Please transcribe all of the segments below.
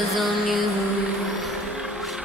eyes on you.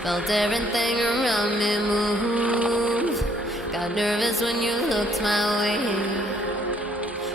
Felt everything around me move. Got nervous when you looked my way,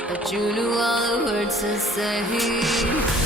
but you knew all the words to say.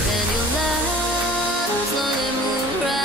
Then your love slowly moved right